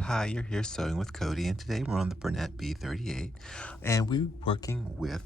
Hi, you're here sewing with Cody, and today we're on the Bernette b38, and we're working with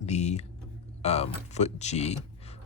the foot G,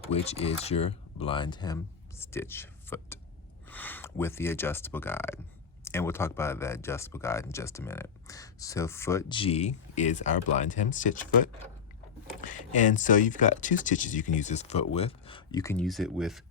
which is your blind hem stitch foot, with the adjustable guide. And we'll talk about that adjustable guide in just a minute. So foot G is our blind hem stitch foot. And so you've got two stitches you can use this foot with. You can use it with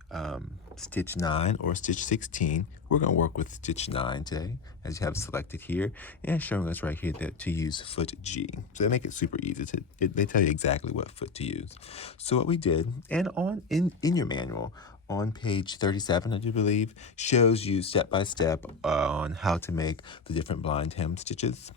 stitch 9 or stitch 16. We're going to work with stitch 9 today, as you have selected here, and showing us right here that to use foot G. So they make it super easy. They tell you exactly what foot to use. So what we did, and in your manual, on page 37, I do believe, shows you step by step on how to make the different blind hem stitches.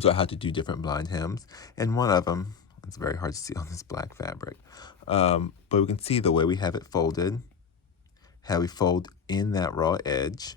So how to do different blind hems, and one of them, it's very hard to see on this black fabric, but we can see the way we have it folded, how we fold in that raw edge,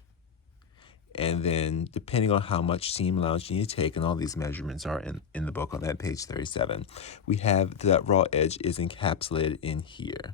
and then depending on how much seam allowance you need to take, and all these measurements are in the book on that page 37, we have that raw edge is encapsulated in here.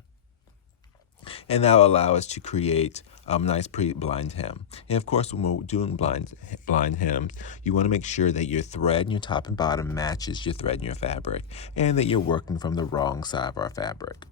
And that will allow us to create a nice pretty blind hem. And of course, when we're doing blind hems, you want to make sure that your thread in your top and bottom matches your thread in your fabric, and that you're working from the wrong side of our fabric.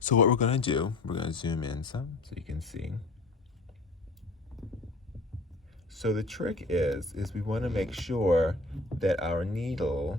So what we're going to do, we're going to zoom in some so you can see. So the trick is we want to make sure that our needle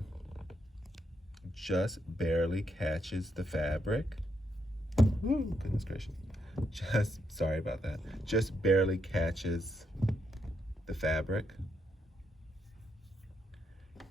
just barely catches the fabric. Ooh, goodness gracious. Sorry about that. Just barely catches the fabric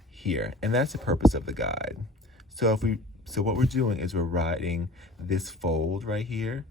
here. And that's the purpose of the guide. So what we're doing is we're writing this fold right here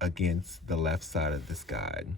against the left side of this guide.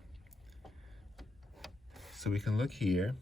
So we can look here,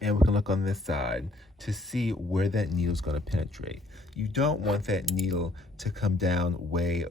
and we can look on this side to see where that needle is going to penetrate. You don't want that needle to come down way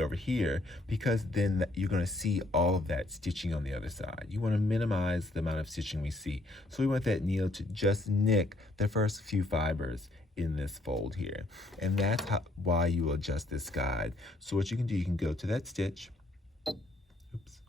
over here, because then you're going to see all of that stitching on the other side. You want to minimize the amount of stitching we see. So we want that needle to just nick the first few fibers in this fold here. And that's why you will adjust this guide. So what you can do, you can go to that stitch,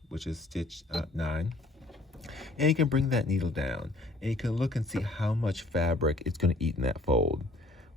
which is stitch 9, and you can bring that needle down, and you can look and see how much fabric it's going to eat in that fold,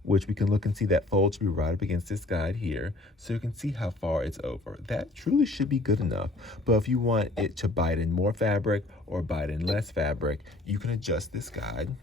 which we can look and see that fold should be right up against this guide here, so you can see how far it's over. That truly should be good enough, but if you want it to bite in more fabric or bite in less fabric, you can adjust this guide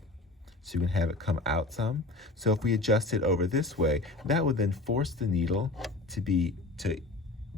so you can have it come out some. So if we adjust it over this way, that would then force the needle to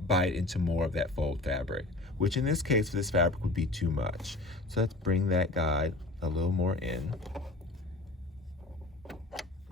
bite into more of that fold fabric, which in this case for this fabric would be too much. So let's bring that guide a little more in.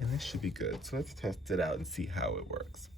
And this should be good. So let's test it out and see how it works.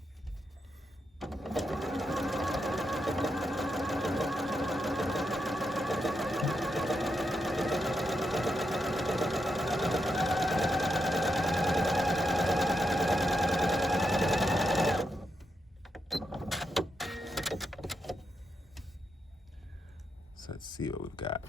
So let's see what we've got.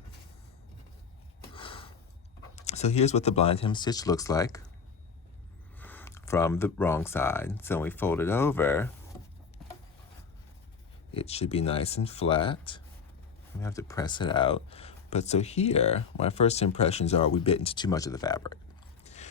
So here's what the blind hem stitch looks like from the wrong side. So when we fold it over, it should be nice and flat. We have to press it out. But so here, my first impressions are we bit into too much of the fabric.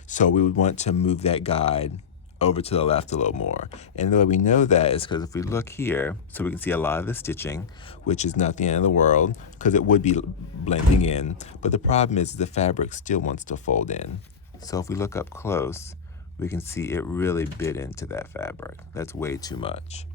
So we would want to move that guide over to the left a little more. And the way we know that is because if we look here, so we can see a lot of the stitching, which is not the end of the world, because it would be blending in. But the problem is the fabric still wants to fold in. So if we look up close, we can see it really bit into that fabric. That's way too much.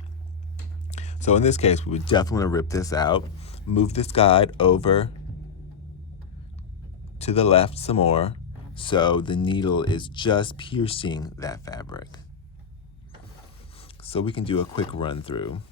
So in this case, we would definitely want to rip this out, move this guide over to the left some more, so the needle is just piercing that fabric. So we can do a quick run through.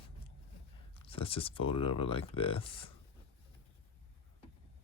So let's just fold it over like this,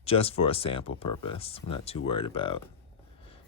just for a sample purpose. I'm not too worried about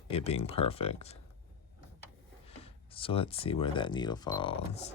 it being perfect. So let's see where that needle falls.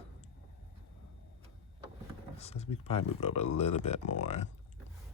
So we can probably move it over a little bit more.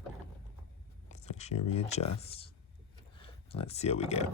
Let's make sure you readjust. Let's see what we get.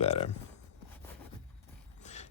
better.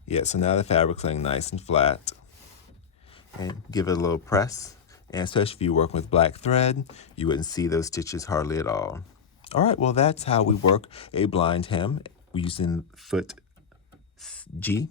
Yeah, so now the fabric's laying nice and flat. And give it a little press. And especially if you're working with black thread, you wouldn't see those stitches hardly at all. All right, well, that's how we work a blind hem using foot G,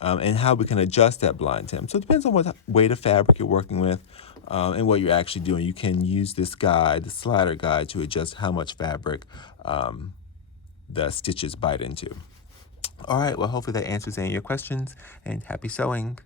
and how we can adjust that blind hem. So it depends on what weight of fabric you're working with and what you're actually doing. You can use this guide, the slider guide, to adjust how much fabric the stitches bite into. All right, well, hopefully that answers any of your questions, and happy sewing.